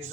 3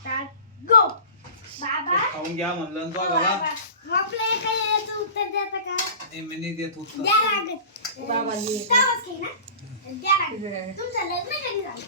start go. बाबा खाऊन घ्या म्हणलं तो बाबा आपल्या काय याचं उत्तर देता का? मी नाही देत उत्तर. द्या लागत बाबा तावच की ना द्या लागत. तुमचं लग्न कधी झालं?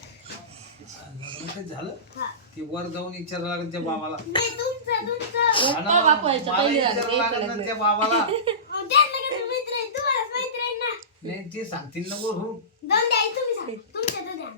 लग्न झालं हा ते वर जाऊन विचारावं लागेल त्या बाबाला. नाही तुमचं मला विचारावं लागेल ना त्या बाबाला. त्यांना कसं मित्र आहे तुम्हाला मित्र आहे ना. नाही ते सांगतील ना वरून. जाऊन द्या तुम्ही सांग तुमच्या तर द्या.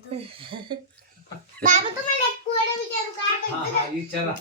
बाबा तुम्हाला एक कोड विचारू का? हा विचारा.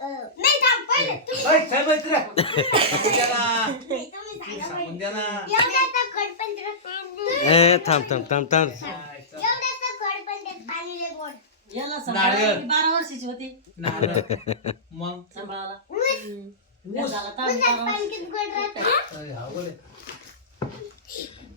नाही थांब पहिले तुम्ही ओय चल मित्र सांगून द्या ना. नाही, तुम्ही सांगा सांगून द्या ना. एवढ्याचा खड पण थांब एवढ्याचा खड पण त्यात पाणी लय गोड. याला नारळ. सांभाळायला 12 वर्षाची होती नारळ. मग सांभाळायला ऊस झाला तर ऊसात 12 पाणी किती गोड राहतं? अरे हा बोले.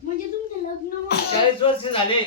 म्हणजे तुमचं लग्न मग- 40 वर्ष झाले.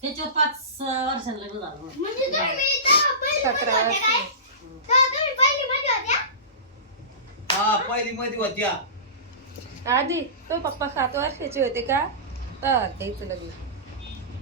त्याच्यावर 5 वर्षांनी लग्न झालं म्हणजे तुम्ही तेव्हा पहिली मध्ये होत्या काय? तेव्हा तुम्ही पहिली मध्ये होत्या? हा पहिली मध्ये होत्या. आधी तो पप्पा 7 वर्षाचे होते का तर त्याचं लग्न.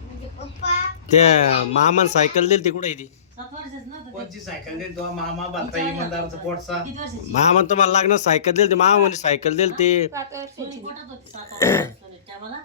म्हणजे पप्पा त्या मामान सायकल दिली ती कुठे ती 7 वर्षाचं नव्हतं ते. कोणची सायकल दे तो मामा बालता इमानदारचा पोटचा. किती वर्षाची मामान तुम्हाला लागणार सायकल दिली ती मामा म्हणजे सायकल दिली ती 7 सोनी वर्षाची पोटात होती 7 वर्षाची टायमाला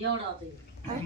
एवढा होता ह्यो.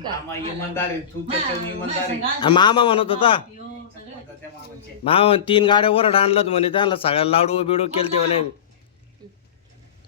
मामा इमानदार आहे तू त्याच्या इमानदार आहे. माझ्या मामा म्हणत होता ह्यो सगळे त्या मामाचे. मामा 3 गाड्या वर आणलं होतं म्हणे त्यांना सगळ्या लाडू बिडू केले ते म्हणे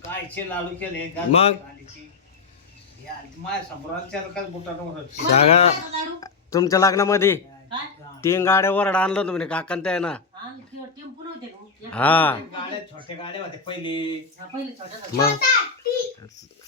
कायचे लाडू केले मग? माझ्या समोरच्या बुटावर सगळ्या लाडू तुमच्या लग्नामध्ये काय 3 गाड्या वर आणलं होतं म्हणे काकांत आहे ना आणि किंवा टेम्पो नव्हते का मग? हा गाड्या छोट्या गाड्या होत्या पहिले. हा, पहिले छोट्या झाल्या. मग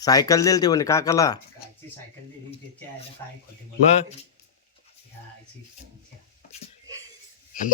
सायकल दिली ती म्हणे काकाला कायची सायकल दिली त्याच्या आईला काय खोटे मग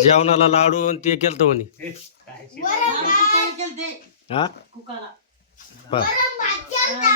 जेवणाला लाडू आणि ते केलं म्हणे कायची लाडू कुकाला केलते. हा कुकाला पा वरण भात केलता,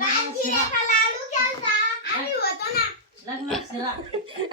राजगिऱ्याचा लाडू केलता. आम्ही होतो ना. लग्न शिरा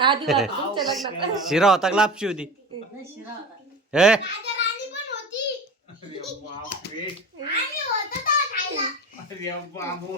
आधी होता तुमच्या लग्नात. शिरा होता का लापशी होती नाही शिरा होता हे राजा राणी पण होती. अरे बापरे. आम्ही होतो तेव्हा खायला. अरे बाबू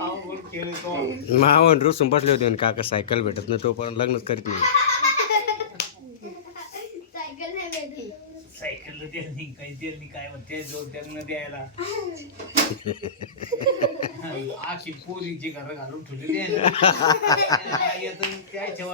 अवघड केलं तो. मावन रुसून बसले होते म्हणे काका सायकल भेटत नाही तोपर्यंत लग्नच करीत नाही सायकल नाही भेटली. सायकल दिली नाही काही दिलं नाही काय म्हणते जोर त्यांना द्यायला आखी पोरीची घरं घालून ठेवलेली आहे ना. काय येतं त्याच्या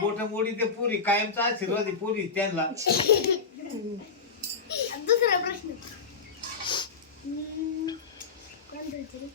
मोठ मोठी ते पोरी कायमचा आशीर्वाद आहे पोरी त्यांना. दुसरा प्रश्न कोणता विचारू?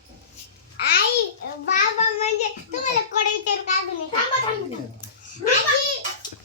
आई बाबा म्हणजे तुम्हाला कोण विचारू का अजून एक? आजी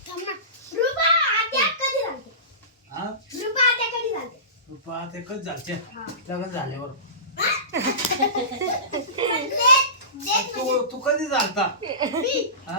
थांब ना. रुपा आत्या कधी झालते? हा रुपा आत्या कधी झालते? रुपा ते कच झालते लग्न झाल्यावर. तू कधी झालता? हा?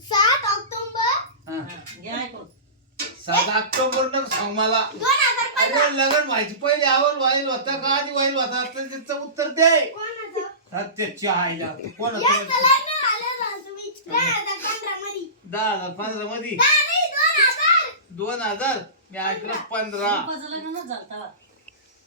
7 ऑक्टोबर हा. घ्या ऐकून 7 ऑक्टोबर न सांग मला. 2015. अरे लग्न व्हायची पहिले आवड व्हायला होता का आधी व्हायला होता तर त्याचं उत्तर दे. कोणाचं? सत्याच्या आईला कोण याचं लग्न झालं ना तुम्ही 2015 मध्ये. 2015 मध्ये नाही 2000. 2000 मी ऐकलं 15. रुपाचं लग्न नव्हतं झालं तेव्हा.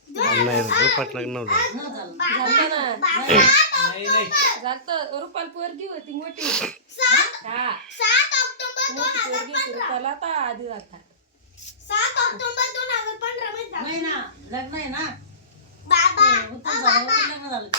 नाही रुपात लग्न नव्हतं नव्हतं झालं झालं ना नाही नाही झालं रुपाल पोरगी होती मोठी. 7 हा 7 ऑक्टोबर मोठी पोरगी होती 2015. रुपाला तर आधी होता. 7 ऑक्टोबर 2015 मध्ये झालं. नाही ना लग्न आहे ना बाबा उत्तर झालं लग्न झालं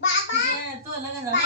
बाबा तिचे तो लग्न झालं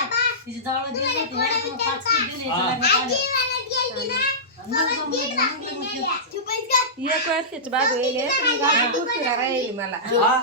तिची जावळ दिली होती ना मग 5 फूट दिले हा. लग्न आजी झालं मला गेली ना. मग सोबत दीड मग भाकरी लग्न नेल्या. केलं. चुपाईच का? 1 वर्षाची बाबू येईल पण गाडी उशिरा राहिली मला. हा?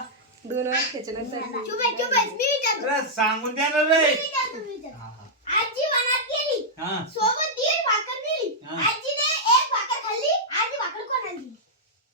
2 वर्षाच्या नंतर चुपाईच मी विचारतो. अरे सांगून द्या ना रे. मी विचारतो. हा, हा. आजी वनात गेली. हा. सोबत दीड भाकर नेली. हा. आजीने एक भाकर खाल्ली. आजी भाकर कोणाला दिली?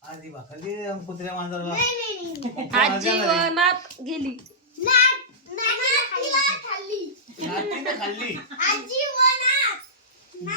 आधी भाकर दे कुत्र्या मांजराला. नाही. आजी वनात गेली. नातीला खाल्ली. नातीने खाल्ली आजी वनात.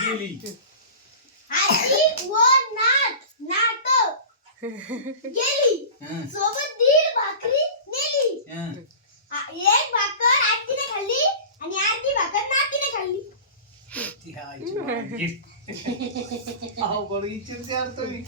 गेली. आजी वनात. गेली. हं, सोबत दीड भाकरी नेली. हं. एक भाकर आजीने खाल्ली आणि अर्धी भाकर नातीने खाल्ली. ती आईची वांगी. अवघड विचारते यार तुम्ही.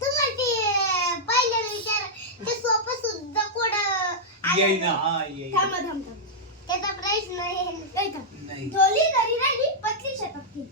तुम्हाला ते पहिलं विचार ते सोपं सुद्धा कोड येईना हा येईना. थांबा. त्याचा प्रश्न आहे नाही ढोली घरी राहिली पतली शेतात गेली.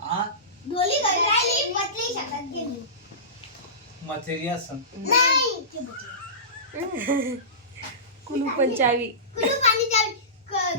हा ढोली घरी राहिली पतली शेतात गेली. मथेरी असं नाही ते बघ. कुलूप पण चावी. कुलूप आणि चावी.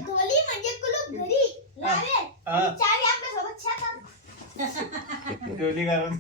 ढोली म्हणजे कुलूप घरी लावेल हा. आणि चावी आपल्यासोबत शेतात. डोली घालून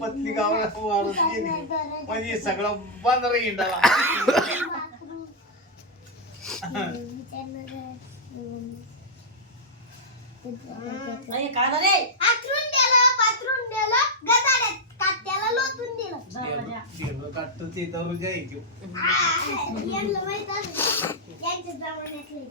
पत्नी गावाला वाढून गेली म्हणजे सगळं बंद रे इंडाला अरे काढा रे आथरून दिलं पाथरून दिलं गदाड्यात काट्याला लोटून दिलं. हिरवं काढतो ते दररोज यायचे यांना माहित आहे यांच्या जमान्यातलं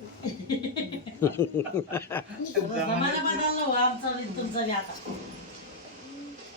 जमाना बदलला हो आमचा बी तुमचा बी आता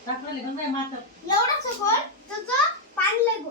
दाखवले पण बाई मात्र एवढं सगळं तुझं पाणलं गो.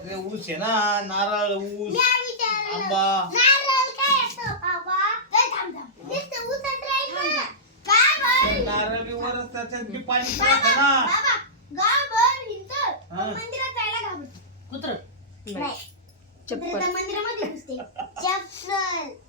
अरे ऊस आहे ना नारळ ऊस मी विचारलं आंबा नारळ काय असतं बाबा? काय थांब थांब नुसतं उसत राहील ना. गावभर नारळ बी वरच त्याच्यात बी पाणी बाबा पडतं ना बाबा गावभर हिंडतं. हा. मंदिरात जायला घाबरतं. कुत्र नाही चप्पल. तर मंदिरामध्ये घुसते.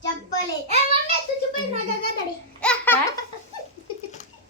चप्पल आहे. ए मम्मी तुझी पण माझ्या गदाडे.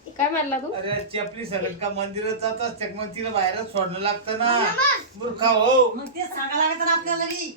काय काय मारला तू? अरे चपली सगळं का मंदिरात जात असते मग तिला बाहेरच सोडणं लागतं ना मामा, मूर्खा हो मग तेच सांगा लागत ना आपल्याला बी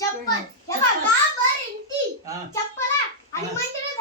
चप्पल हे बघ गावभर हिंडती. हा. चप्पल आहे. आणि हा. मंदिरात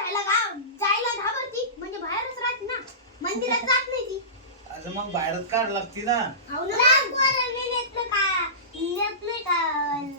जायला घाबरती म्हणजे बाहेरच राहते ना. मंदिरात जात नाही ती. असं मग बाहेरच काढ लागते ना हो ना. पोरांनी नेत नाही का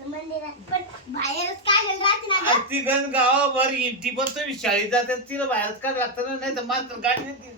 मंदिरात पण बाहेरच काढेल राहते ना आणि गं. ती गण गावाभर इंटी पण तुम्ही शाळेत जातात तिला बाहेरच काढ लागतं ना नाही तर मात्र गाडी नेते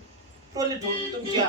टोले ठेवून तुमच्या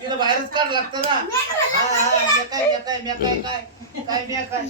तिला बाहेरच काढ लागतं ना म्या काय अहो,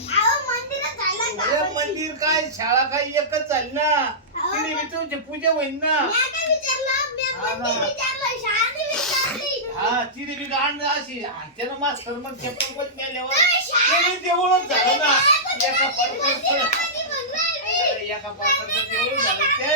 मंदिरात जायला अरे घाबरती. मंदिर काय शाळा काय एकच झाली ना तिने बी तुमची पूजा होईल ना म्या काय विचारलं? म्या हा ना. मंदिर विचारलं, शाळा विचारली. हा तिने बी गाण अशी त्यानं मास्तर मग चप्पल पण मेल्यावर तुम्ही शाळा- ते देऊळच झालं ना तुम्ही एका मंदिरामध्ये पाठाचं म्हणून राहिली. एका पाठाचं देऊळ झालं ते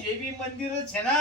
हे बी मंदिरच आहे ना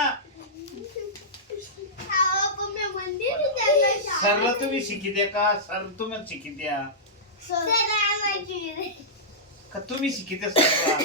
अहो, पण म्या मंदिर विचारलं, शाळा सरला तुम्ही शिकित्या का सर तुम्ही शिकित्या सर आम्हाची का तुम्ही शिकित्या सरला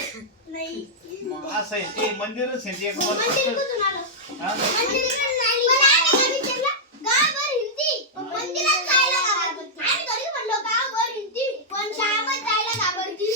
नाही. मग असं आहे ते मंदिरच आहे ते एक मंदिर वर्ष कुठून आलं? हा? मंदिराकडून आली. पण आम्ही काय विचारलं? गावभर हिंडती, पण मंदिरात जायला घाबरती. आम्ही थोडी म्हणलो गावभर हिंडती, पण शाळेमध्ये जायला घाबरती.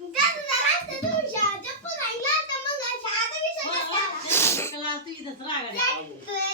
कसं जरा असतं तुम्ही चप्पल सांगितलं तर मग शाळेचा विषय नसता आला. तू इथंच राहा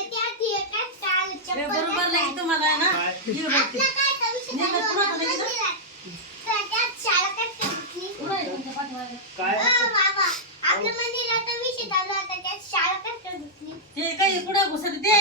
त्यात एकाच काल चप्पल बरोबर घातलाय. नाही तुम्हाला आहे ना काय? हे बघते आपला काय तो विषय नाही, चालू पुन्हा होता पुन्हा गेलं? मंदिरात. तर त्यात शाळा कसं घेतली? पुढे आहे तुमच्या पाठीमागे. काय बाबा, आपल्या मंदिरात तो विषय चालू होता, त्यात शाळा कसं घेतली? ते काही पुढे घुसत ते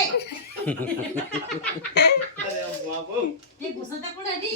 अरे बाबू ते घुसत पुढे नी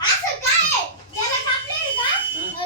असं काय? याला कापलंय का?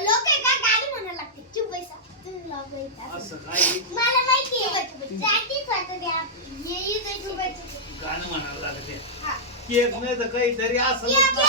लोक आहे का गाडी म्हणायला लागते. चुप बैसा. तुम्ही लाव बैसा. असं काय मला माहिती आहे. प्रॅक्टिस होतं ते आपली. ये इथे चुप बैसा. गाणं म्हणावं लागते हा. केक नाही तर काहीतरी असं ये ना काय?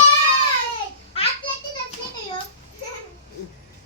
आपल्या तिथंच नाही का ह्यो?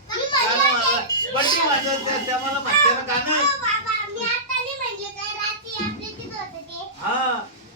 तुम्ही म्हणलं ते- बड्डी माझं त्या मला म्हणते ना गाणं अहो बाबा, मी आता नाही म्हणलं काय रात्री आपल्या तिथं होतं ते. हा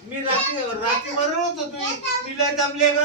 मी रात्री बरोबर होतो तुम्ही मी लय दमले ग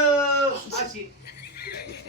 अशी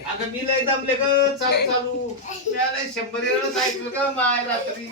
अगं मी लय दमले ग चालू मी आलंय 100 वेळच ऐकलं ग माय रात्री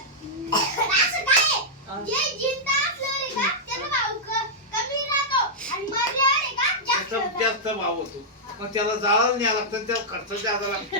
असं काय? जे जिंदा असल्यावर आहे का, त्याचा भाव कमी राहतो आणि मरल्यावर आहे का, जास्त त्याचा राहतो. जास्त भाव होतो मग त्याला जाळायला न्यावं लागतं त्याला खर्च जादा लागतो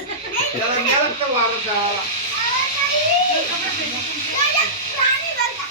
त्याला न्यावं लागतं वारं जाळायला अहो, ताई, त्याच्यात प्राणी बरं का?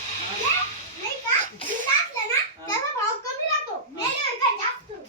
नाही का? जिंदा असलं ना, त्याचा भाव कमी राहतो. मेल्यावर का जास्त होतो.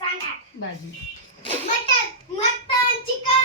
सांगा. भाजी. मटण, चिकन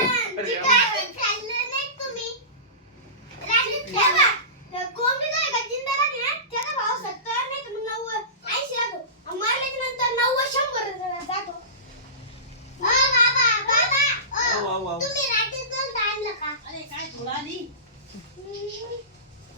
खाल्लं नाही तुम्ही? ठेवा. कोंबडी जर का जिंदा राहते ना, त्याचा भाव 70 नाही तर मग 90, 80 राहतो. आणि मरल्याच्या नंतर 90-100 जातो. बाबा, तुम्ही रात्री दूध आणलं का? अरे काय थोडा नी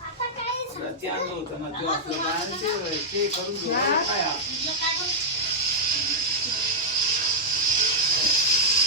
आता काय सांगतो? ते आणलं होतं ना ते आपलं बाहेर ते करून घेऊ काय हा?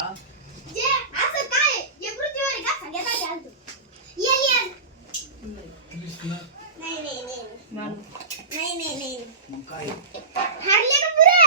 हा? जे असं काय आहे? जे पृथ्वीवर आहे का सगळ्यात आधी आणतो. Alien. कृष्ण नाही. माणूस. नाही. मग काय हारले का पुरे?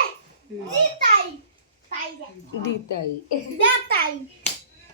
ताई द्या ताई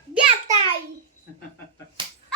द्या ताई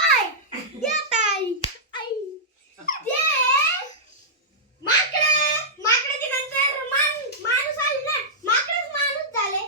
आय द्या ताई आई दे माकडाच्या नंतर माणूस आले ना माकडच माणूस झाले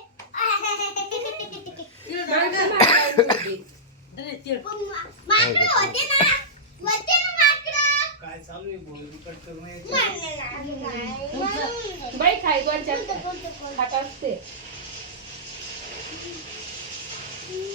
माकडं होते ना माकडं काय चालू आहे बोल कट करणे बाई खाय दोन चार खात असते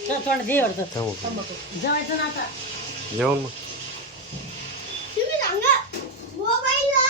थोडं दे वाटतं थांबू. जेवायचं ना आता जेवण मग तुम्ही सांगा मोबाईलला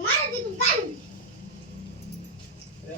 मराठीतून काय म्हणते?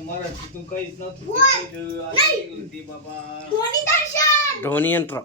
मराठीतून काहीच नाही. नव्हतं बाबा ध्वनी दर्शन ध्वनी यंत्र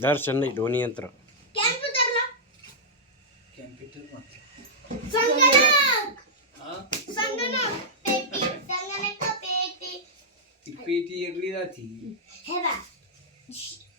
दर्शन नाही ध्वनी यंत्र कॅम्प्युटरला कॅम्प्युटर संगणक हा संगणक पेटी संगणक पेटी ती पेटी वेगळी राहती हे बा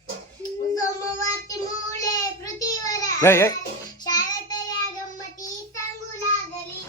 सोमवारची मुले पृथ्वीवर हे, हे. शाळेत या गंमती सांगू लागली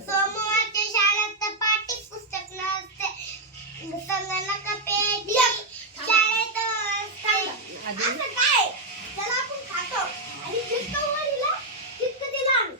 सोमवारच्या शाळेत पाठी पुस्तक नसते संगणक पेटी शाळेत असं काय त्याला आपण खातो आणि जितकं वर इला तितकं तिला आणू.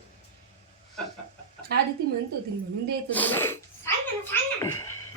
आधी ती म्हणत होती म्हणून द्यायचं तुला. सांग ना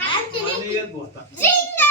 आमची आणि लेकी येत होता जिंगम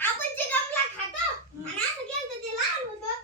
आपण जे गमला खातो आणि असं केलं तर ते लहान होतं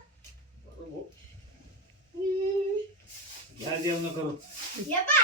घ्या जेवण करू हे पा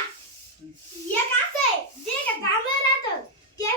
एक असं आहे जे का जांभळं राहतं ते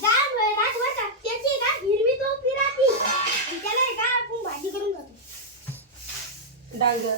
जांभळं राहत बरं का त्याची का हिरवी टोपी राहते आणि त्याला आहे का आपण भाजी करून खातो डांगर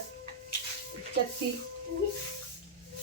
चक्की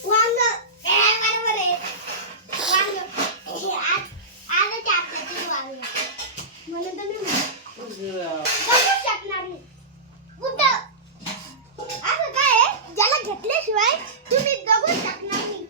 वांग बरोबर आहे वांग आजच आपल्याची वांग म्हणून तर मी जगू शकणार नाही कुठं असं काय आहे ज्याला घेतल्याशिवाय तुम्ही जगू शकणार नाही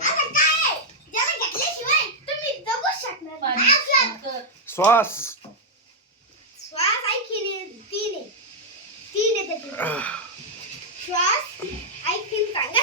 असं काय आहे ज्याला घेतल्याशिवाय तुम्ही जगू शकणार नाही असं श्वास श्वास ऐकीन तीन आहे त्याचे श्वास ऐकीन सांगा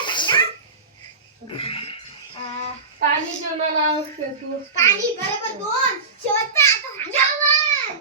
पाणी जेवणाला आवश्यक वस्तू. पाणी बरोबर 2 शेवटचं आता सांगावं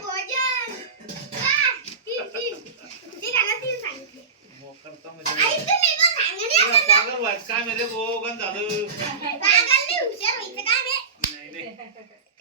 भोजन 3 ते गाणं 3 सांगितले आई तुम्ही पण सांगणे असं पागल व्हायचं काय म्हणजे बोगन झालं पागल नाही हुशार व्हायचं का नाही नाही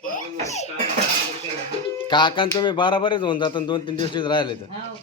पागल व्हायचं काय काकान तुम्ही बराबरच होऊन जातात 2-3 दिवस तिथे राहिले तर हो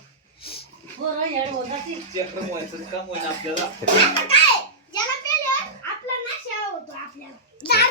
बरं येड होत जातील चक्रम व्हायचं काम होईल आपल्याला असं काय ज्याला पेल्यावर आपला नशा होतो आपल्याला दारू